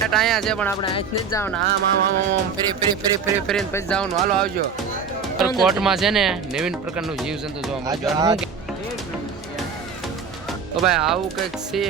અહીંયા છે પણ આપણે અહીંથી જ જવાનું આમ આમ આમ આમ ફરી ફરી ફરી ફરી ફરીને પછી જવાનું. હાલો આવજો. કોર્ટમાં છે ને નવીન પ્રકારનું જીવજંતુ જોવા મળે. તો ભાઈ આવું કંઈક છે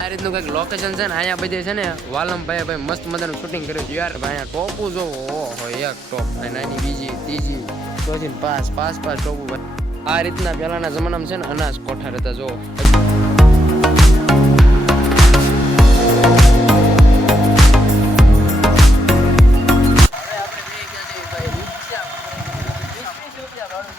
આ રીતનું કંઈક લોકેશન છે ને. અહીંયા બધે છે ને વાલમભાઈ ભાઈ મસ્ત મજાનું શૂટિંગ કર્યું છે યાર. ભાઈ અહીંયા ટોપું જોવો. ઓહો એક ટોપ નાની બીજી ત્રીજી ચોથી પાંચ ટોપું ભાઈ. આ રીતના પહેલાના જમાનામાં છે ને અનાજ કોઠાર હતા જો.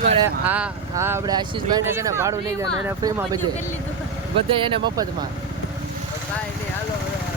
અમારે આપણે આશીષભાઈ છે ને ભાડું લઈ જાય એને ફ્રીમાં બધે એને મફતમાં. કાંઈ નહીં હાલો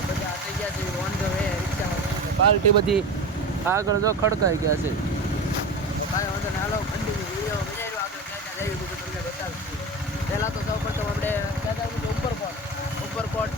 બધા થઈ ગયા છે on the way. Rickshaw party બધી આગળ જો ખડકાઈ ગયા છે. કાંઈ વાંધો નહીં હાલો કન્ટિન્યુ વિડીયો બનાવ્યો આગળ ક્યાં જઈ બધું તમને બતાવશું. પહેલાં તો સૌ પ્રથમ આપણે ઉપરકોટ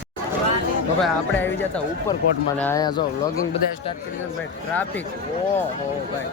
તો ભાઈ આપણે આવી જતા ઉપરકોટમાં ને અહીંયા જો વ્લોગિંગ બધા સ્ટાર્ટ કરી દે ભાઈ. ટ્રાફિક ઓહો ભાઈ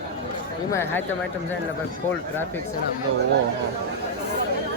એમાં આઈટમ છે એટલે ભાઈ ફૂલ ટ્રાફિક છે ને. ઓહો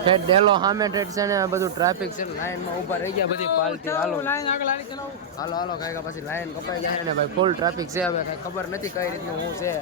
ઠેઠ ડેલો સામે ઠેઠ છે ને બધું ટ્રાફિક છે. લાઈનમાં ઊભા રહી ગયા બધી પાર્ટી. હાલો હાલો કાંઈ પછી લાઈન કપાઈ જાય ને ભાઈ ફૂલ ટ્રાફિક છે. હવે કાંઈ ખબર નથી કઈ રીતનું શું છે.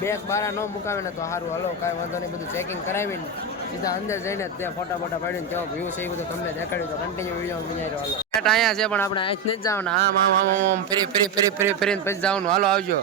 બેગ બારા ન મુકાવે ને તો સારું. હાલો કાંઈ વાંધો નહીં બધું ચેકિંગ કરાવીને સીધા અંદર જઈને ત્યાં ફોટા પાડીને કેવો વ્યૂ છે એ બધું તમને દેખાડ્યું. તો કન્ટિન્યુ વિડીયો બનાવી રહ્યો. હાલો અહીંયા છે પણ આપણે અહીંથી જ જવાનું આમ આમ આમ આમ ફરી ફરી ફરી ફરી ફરીને પછી જવાનું. હાલો આવજો.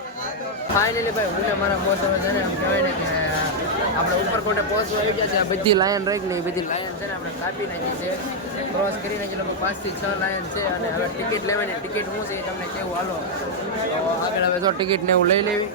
ફાઇનલી ભાઈ હું મારા બોસ હવે છે ને એમ કહેવાય ને કે આપણે ઉપરકોટે પહોંચવા આવી ગયા છે. આ બધી લાયન રહી ને એ બધી લાયન છે ને આપણે કાપી નાખી છે. ક્રોસ કરી નાખી લગભગ 5 થી 6 લાયન છે. અને હવે ટિકિટ લેવાની. ટિકિટ શું છે એ તમને કેવું. હાલો તો આગળ હવે જો ટિકિટ ને એવું લઈ લેવી.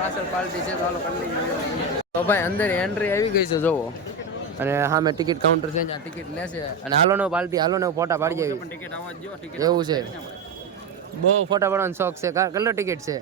પાછળ પાર્ટી છે તો હાલો કરી લઈએ. તો ભાઈ અંદર એન્ટ્રી આવી ગઈ છે જોવો. અને હા મેં ટિકિટ કાઉન્ટર છે ત્યાં ટિકિટ લેશે. અને હાલો ને પાર્ટી હાલો ને ફોટા પાડી આવી એવું છે. બહુ ફોટા પાડવાનો શોખ છે. કેટલો ટિકિટ છે?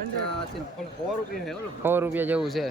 100 રૂપિયા જેવું છે.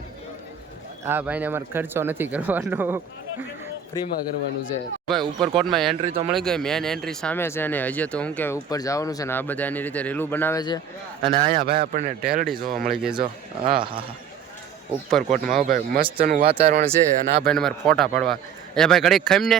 હા ભાઈને અમારે ખર્ચો નથી કરવાનો ફ્રીમાં કરવાનું છે. ભાઈ ઉપરકોટમાં એન્ટ્રી તો મળી ગઈ. મેન એન્ટ્રી સામે છે અને હજી તો શું કહેવાય ઉપર જવાનું છે ને આ બધા એની રીતે રેલું બનાવે છે. અને અહીંયા ભાઈ આપણને ઢેલડી જોવા મળી ગઈ જો. હા હા હા ઉપરકોટમાં હો ભાઈ મસ્તનું વાતાવરણ છે. અને આ ભાઈને મારે ફોટા પાડવા. એ ભાઈ ઘડીક ખાઈને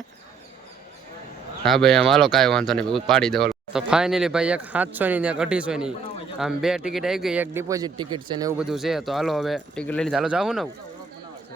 હા ભાઈ આમ હાલો કાંઈ વાંધો નહીં પાડી દો. તો ફાઇનલી ભાઈ એક 700 ની એક 800 ની આમ 2 ટિકિટ આવી ગઈ. એક ડિપોઝિટ ટિકિટ છે ને એવું બધું છે. તો હાલો હવે ટિકિટ લઈ લીધા. હાલો જાવું ને.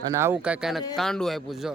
અને આવું કાંઈ કાંડું આપ્યું જો.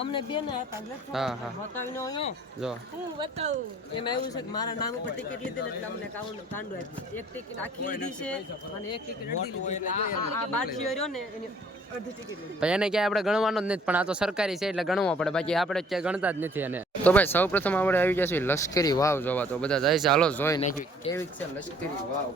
અમને બે ને આપ્યા. હા હા બતાવીને આવ્યો જો હું બતાવું. એમાં એવું છે કે મારા નામ ઉપર ટિકિટ લીધી એટલે અમને કાંડું આપ્યું. એક ટિકિટ આખી લીધી છે અને એક ટિકિટ અડધી લીધી. આ બાકી રહ્યો ને એની અડધી ટિકિટ લીધી. એને ક્યાંય આપણે ગણવાનો જ નથી. પણ આ તો સરકારી છે એટલે ગણવો પડે. બાકી આપણે ક્યાંય ગણતા જ નથી. એને તો ભાઈ સૌ પ્રથમ આપણે આવી જશે લશ્કરી વાવ જોવા. તો બધા જાય છે. હાલો જોઈ નાખી કેવી છે લશ્કરી વાવ.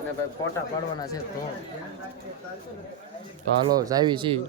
અને ભાઈ ફોટા પાડવાના છે તો હાલો જાવી છીએ.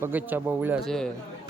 પગથિયા બહુ ઉલ્યા છે.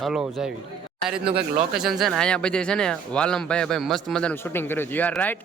હાલો જાવી. આ રીતનું કંઈક લોકેશન છે ને. અહીંયા બધે છે ને વાલમભાઈ ભાઈ મસ્ત મજાનું શૂટિંગ કર્યું છે. You are right.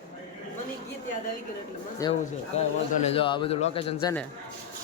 એવું છે કાંઈ વાંધો નહીં. જો આ બધું લોકેશન છે ને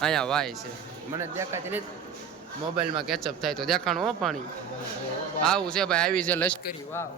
અહીંયા વાય છે. મને દેખાતી નથી. મોબાઈલમાં કેચઅપ થાય તો દેખાણું હો પાણી. આવું છે ભાઈ. આવી છે લશ્કરી વાવ.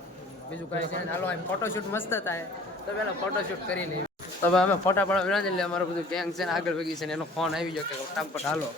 બીજું કાંઈ છે ને. હાલો ફોટોશૂટ મસ્ત થાય તો પેલા ફોટોશૂટ કરી લઈએ. તો ભાઈ અમે ફોટા પાડવા એટલે અમારું બધું ગેંગ છે ને આગળ વગી છે ને એનો ફોન આવી ગયો કે ફટાફટ હાલો.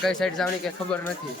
કઈ સાઈડ જવાની કંઈ ખબર નથી.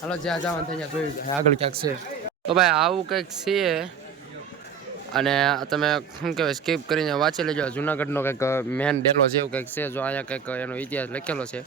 હાલો જ્યાં જવાનું ત્યાં જોયું જાય આગળ ક્યાંક છે. તો ભાઈ આવું કંઈક છે. અને તમે શું કહેવાય સ્કીપ કરીને વાંચી લેજો. જુનાગઢનો કંઈક મેન ડેલો છે એવું કંઈક છે. જો અહીંયા કંઈક એનો ઇતિહાસ લખેલો છે.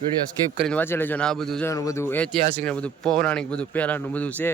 વિડીયો સ્કીપ કરીને વાંચી લેજો. ને આ બધું છે એનું બધું ઐતિહાસિક ને બધું પૌરાણિક બધું પહેલાંનું બધું છે.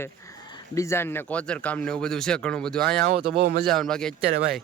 ડિઝાઇન ને કોતર કામ ને એવું બધું છે ઘણું બધું. અહીંયા આવો તો બહુ મજા આવે. બાકી અત્યારે ભાઈ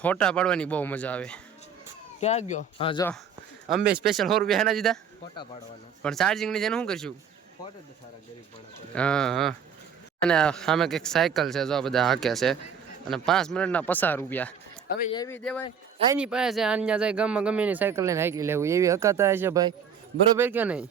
ફોટા પાડવાની બહુ મજા આવે. ક્યાં ગયો? હા જો અંબે સ્પેશિયલ 100 રૂપિયા એના દીધા ફોટા પાડવાનો. પણ ચાર્જિંગની છે શું કરશું? હા હા. અને સામે કંઈક સાયકલ છે જો બધા હાકે છે. અને 5 મિનિટના 50 રૂપિયા. હવે એવી દેવાય આની પાસે આની જાય ગામમાં ગમે એની સાયકલ લઈને હાકી લેવું એવી હકાતા હશે ભાઈ. બરોબર કે નહીં?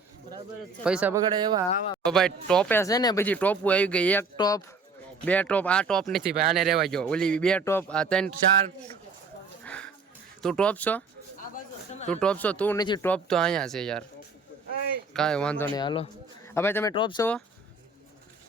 પૈસા બગાડે એવા આવા ભાઈ. ટોપે છે ને બધી ટોપો આવી ગઈ. એક ટોપ 2 ટોપ. આ ટોપ નથી ભાઈ આને રહેવા ગયો. ઓલી 2 ટોપ આ 3 4. તું ટોપ છો? તું નથી ટોપ તો અહીંયા છે યાર. કાંઈ વાંધો નહીં હાલો. હા ભાઈ તમે ટોપ છો?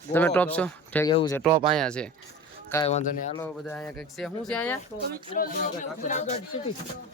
તમે ટોપ છો? ઠીક એવું છે. ટોપ અહીંયા છે. કાંઈ વાંધો નહીં હાલો. બધા અહીંયા કંઈક છે. શું છે અહીંયા?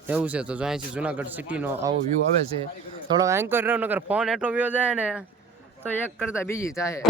એવું છે. તો જો અહીંથી જુનાગઢ સિટીનો આવો વ્યૂ આવે છે. થોડોક એન્કર રહ્યો નકર ફોન એટલો વ્યૂ જાય ને તો એક કરતા બીજી થાય.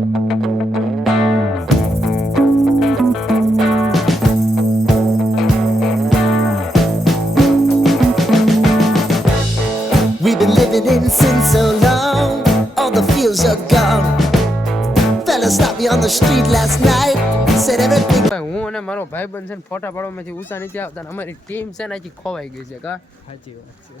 on the street last night. Said everything. ભાઈ હું અને મારો ભાઈબંધ છે ને ફોટા પાડવામાંથી ઊંચા નથી આવતા અને અમારી ટીમ છે ને આખી ખોવાઈ ગઈ છે કા સાચી વાત છે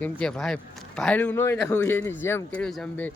કેમ કે ભાઈ ભાડું ન હોય ને હું એની જેમ કર્યું છે અમે બે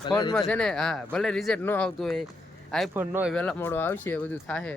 ફોનમાં છે ને હા ભલે રિઝલ્ટ ન આવતું હોય આઈફોન ન હોય વહેલા મોડો આવશે બધું થાય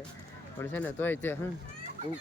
પણ છે ને તોય તે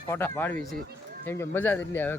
ફોટા પાડવી છે કેમ કે મજા જ એટલી આવે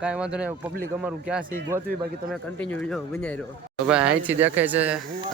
કાંઈ વાંધો નહીં પબ્લિક અમારું ક્યાં છે ગોતવી બાકી તમે કન્ટિન્યુ વિડીયો બનાવી રહ્યો તો ભાઈ અહીંથી દેખાય છે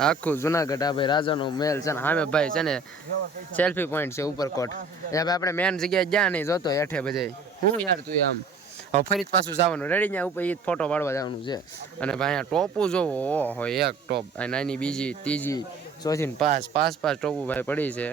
આખું જુનાગઢ આ ભાઈ રાજાનો મહેલ છે ને સામે ભાઈ છે ને સેલ્ફી પોઈન્ટ છે ઉપરકોટ ત્યાં ભાઈ આપણે મેન જગ્યાએ જ્યાં નહીં જોતો હેઠે બધે હું યાર તું આમ હવે ફરી પાછું જવાનું રેડી ત્યાં ઉપર એ ફોટો પાડવા જવાનું છે અને ભાઈ અહીંયા ટોપું જોવો ઓહો એક ટોપ નાની બીજી ત્રીજી ચોથી ને પાંચ ટોપું ભાઈ પડી છે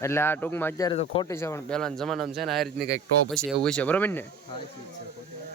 એટલે આ ટૂંકમાં અત્યારે તો ખોટી છે પણ પહેલાના જમાનામાં છે ને આ રીતની કંઈક ટોપ હશે એવું છે બરોબર ને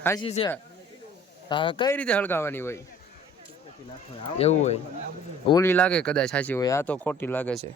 હાચી છે હા કઈ રીતે હળગાવાની હોય એવું હોય ઓલી લાગે કદાચ સાચી હોય આ તો ખોટી લાગે છે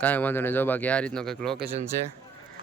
કાંઈ વાંધો નહીં જો બાકી આ રીતનું કંઈક લોકેશન છે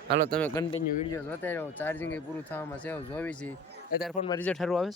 હાલો તમે કન્ટિન્યુ વિડીયો જોતા રહો ચાર્જિંગ પૂરું થવામાં છે જોવી છે તારા ફોનમાં રિઝલ્ટ સારું આવે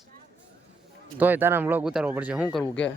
તોય તારા વ્લોગ ઉતારવો પડશે શું કરવું કે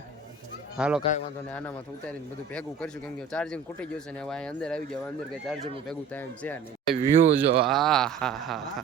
હાલો કાંઈ વાંધો નહીં આનામાં ઉતારીને બધું ભેગું કરશું કેમ કે ચાર્જિંગ ખૂટી ગયું છે ને હવે અહીં અંદર આવી જાવ અંદર કંઈ ચાર્જરનું ભેગું થાય એમ છે નહીં વ્યૂ જો હા હા હા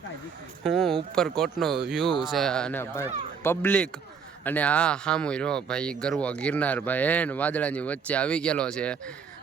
હું ઉપરકોટનો વ્યૂ છે અને ભાઈ પબ્લિક અને આ સામું રહો ભાઈ ગરવો ગિરનાર ભાઈ એને વાદળાની વચ્ચે આવી ગયેલો છે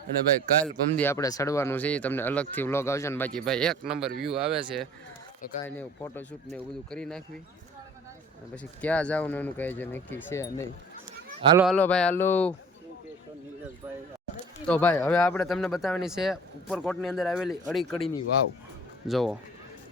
અને ભાઈ કાલ પમદી આપણે ચડવાનું છે એ તમને અલગથી વ્લોગ આવશે ને બાકી ભાઈ એક નંબર વ્યૂ આવે છે તો કાંઈ નહીં ફોટોશૂટ ને એવું બધું કરી નાખવી અને પછી ક્યાં જવાનું એનું કંઈ જે નક્કી છે નહીં હાલો ભાઈ હાલો તો ભાઈ હવે આપણે તમને બતાવવાની છે ઉપરકોટની અંદર આવેલી અડીકડીની વાવ જુઓ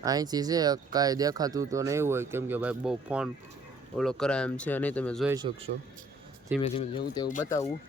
અહીંથી છે કાંઈ દેખાતું તો નહીં હોય કેમ કે ભાઈ બહુ ફોન ઓલો કરાય એમ છે નહીં તમે જોઈ શકશો ધીમે ધીમે જેવું તેવું બતાવવું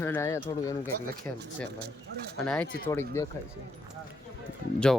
અને અહીંયા થોડુંક એનું કંઈક લખેલું છે ભાઈ અને અહીંથી થોડીક દેખાય છે જો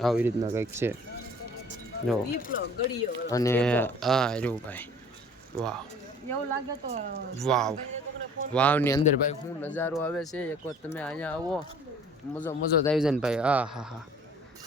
આવી રીતના કંઈક છે જો અને આ રહ્યું ભાઈ વાવ વાવ વાવની અંદર ભાઈ શું નજારો આવે છે એક વખત તમે અહીંયા આવો મજો આવી જાય ને ભાઈ હા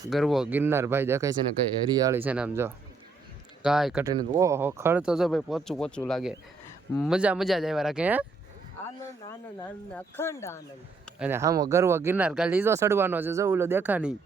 ગરવો ગિરનાર ભાઈ દેખાય છે ને કઈ હરિયાળી છે ને આમ જો કાંઈ કટે નહીં ઓહો ખડ તો જો ભાઈ પોચું લાગે મજા જ આવ્યા રાખે હે આનંદ અખંડ આનંદ અને હામો ગરવો ગિરનાર કાલે લીધો ચડવાનો છે જો ઓલો દેખા નહીં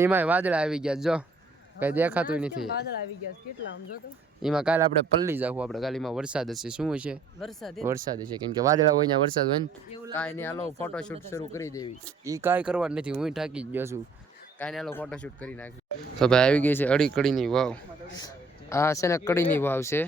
એમાં વાદળા આવી ગયા જો કઈ દેખાતું નથી એમાં કાલે આપણે પલ્લી જાવ આપણે કાલે એમાં વરસાદ હશે શું છે વરસાદ છે કેમ કે વાદળા હોય ત્યાં વરસાદ હોય ને કાંઈ નહીં હાલો ફોટોશૂટ શરૂ કરી દેવી એ કાંઈ કરવાનું નથી હું થાકી જ ગયો છું કાંઈ નહીં હાલો ફોટોશૂટ કરી નાખી તો ભાઈ આવી ગઈ છે અડીકડીની વાવ આ છે ને કડીની વાવ છે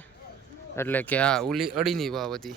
એટલે કે આ ઓલી અડીની વાવ હતી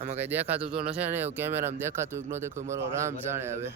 આમાં કઈ દેખાતું તો નથી ને એવું કેમેરામાં દેખાતું ન દેખાય મારો રામ જાણે હવે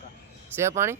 છે પાણી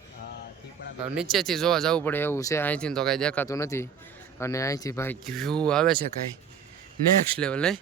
નીચેથી જોવા જવું પડે એવું છે અહીંથી તો કાંઈ દેખાતું નથી અને અહીંથી ભાઈ વ્યૂ આવે છે કાંઈ નેક્સ્ટ લેવલ નહીં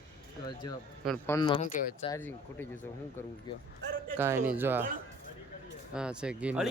પણ ફોનમાં શું કહેવાય ચાર્જિંગ ખૂટી ગયું તો શું કરવું કયો કાંઈ નહીં જો હા છે ગિરનાર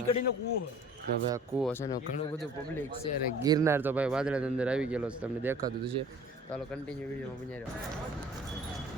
ભાઈ આ કૂવો છે ને ઘણું બધું પબ્લિક છે અને ગિરનાર તો ભાઈ વાદળાની અંદર આવી ગયેલો છે તમને દેખાતું છે ચાલો કન્ટિન્યુ વિડીયોમાં બન્યા રહ્યો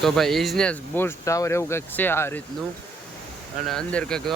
તો ભાઈ ઇઝનેસ બુશ ટાવર એવું કંઈક છે આ રીતનું અને અંદર કંઈક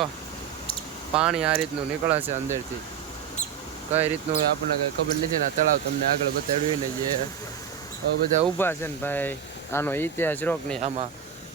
પાણી આ રીતનું નીકળે છે અંદરથી કઈ રીતનું હોય આપણને કંઈ ખબર નથી ને તળાવ તમને આગળ બતાડ્યું ને જે બધા ઊભા છે ને ભાઈ આનો ઇતિહાસ રોક નહીં આમાં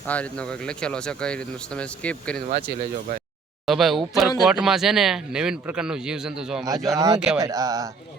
આ રીતનો કંઈક લખેલો છે કઈ રીતનું તમે સ્કીપ કરીને વાંચી લેજો ભાઈ તો ભાઈ ઉપરકોટમાં છે ને નવીન પ્રકારનું જીવજંતુ જોવા મળે છે શું કહેવાય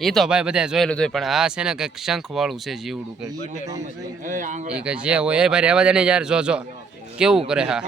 એ તો ભાઈ બધા જોયેલું હોય પણ આ છે ને કંઈક શંખ વાળું છે જીવડું કંઈક એ કઈ જે હોય એ ભાઈ રહેવા દે ને યાર જો કેવું કરે હા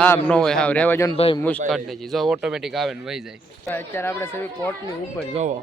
આમ ન હોય હા રહેવા જો ને ભાઈ મુશ્કેલ નહીં જો ઓટોમેટિક આવે ને વહી જાય અત્યારે આપણે સવી કોટની ઉપર જોવો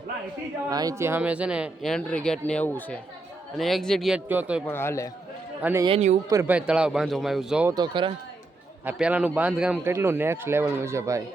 અહીંથી સામે છે ને એન્ટ્રી ગેટ ને એવું છે અને એક્ઝિટ ગેટ કયો તોય પણ હાલે અને એની ઉપર ભાઈ તળાવ બાંધવામાં આવ્યું જોવો તો ખરા આ પહેલાંનું બાંધકામ કેટલું નેક્સ્ટ લેવલનું છે ભાઈ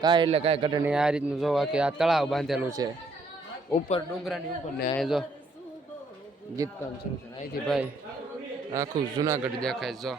કાંઈ એટલે કાંઈ ઘટે નહીં આ રીતનું જોવા કે આ તળાવ બાંધેલું છે ઉપર ડુંગરાની ઉપર ને અહીં જો ગીતકામ શરૂ છે અહીંથી ભાઈ આખું જુનાગઢ દેખાય જો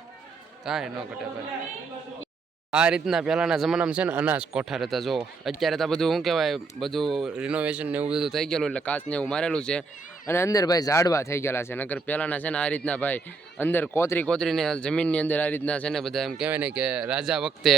કાંઈ ન ઘટે ભાઈ આ રીતના પહેલાંના જમાનામાં છે ને અનાજ કોઠાર હતા જો અત્યારે તો બધું શું કહેવાય બધું રિનોવેશન ને એવું બધું થઈ ગયેલું એટલે કાચ ને એવું મારેલું છે અને અંદર ભાઈ ઝાડવા થઈ ગયેલા છે નકર પહેલાંના છે ને આ રીતના ભાઈ અંદર કોતરીને જમીનની અંદર આ રીતના છે ને બધા એમ કહેવાય ને કે રાજા વખતે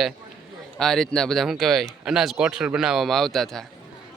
આ રીતના બધા શું કહેવાય અનાજ કોઠાર બનાવવામાં આવતા હતા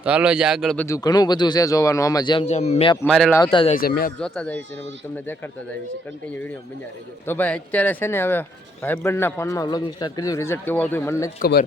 તો હાલો જે આગળ બધું ઘણું બધું છે જોવાનું. આમાં જેમ જેમ મેપ મારેલા આવતા જાય છે, મેપ જોતા જાય છે ને બધું તમને દેખાડતા જાય છે. કન્ટિન્યુ વિડીયો બન્યા રહેજો. તો ભાઈ અત્યારે છે ને હવે ભાઈબંધના ફોનમાં વ્લોગિંગ સ્ટાર્ટ કરી દીધું. રિઝલ્ટ કેવું આવતું મને નથી ખબર.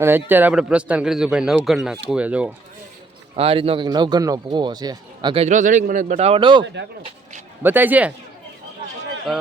અને અત્યારે આપણે પ્રસ્થાન કરી દીધું ભાઈ નવઘણના કુવે. જુઓ આ રીતનો કંઈક નવઘણનો કૂવો છે. આ ગજરો જડીક મને બતાવડો બતાય છે,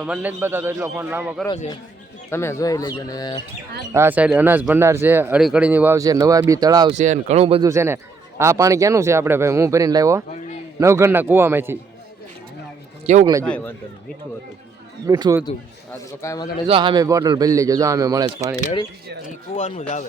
મને નથી બતાવતો એટલો ફોન લાંબો કરો છે. તમે જોઈ લેજો. ને આ સાઈડ અનાજ ભંડાર છે, અડીકડીની વાવ છે, નવાબી તળાવ છે અને ઘણું બધું છે. ને આ પાણી ક્યાંનું છે? આપણે ભાઈ હું ભરીને લાવ્યો નવઘણના કૂવામાંથી. કેવું લાગ્યું? મીઠું હતું. હા તો કાંઈ વાંધો નહીં. જો સામે બોટલ ભરી લેજો. જો સામે મળે છે પાણી. રેડી?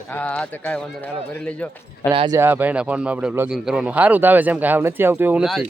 હા તો કાંઈ વાંધો નહીં. હાલો ભરી લેજો. અને આજે આ ભાઈના ફોનમાં આપણે બ્લોગિંગ કરવાનું સારું તો આવે છે. એમ કે હાવ નથી આવતું એવું નથી,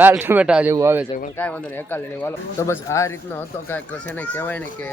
લાલ ટમેટા જેવું આવે છે. પણ કાંઈ વાંધો નહીં, એકાલે લેવું. હાલો તો બસ આ રીતનો હતો કાંઈક છે ને, કહેવાય ને કે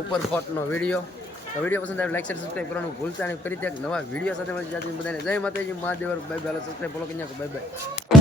ઉપરકોટનો વિડીયો. તો વિડીયો પસંદ આવે લાઈક શેર સબસ્ક્રાઈબ કરવાનું ભૂલતા નહીં. ફરી ત્યાં નવા વિડીયો સાથે મળી જાય. બધાને જય માતાજી, Mahadev, bye bye. Subscribe follow કરી નાખો. Bye bye.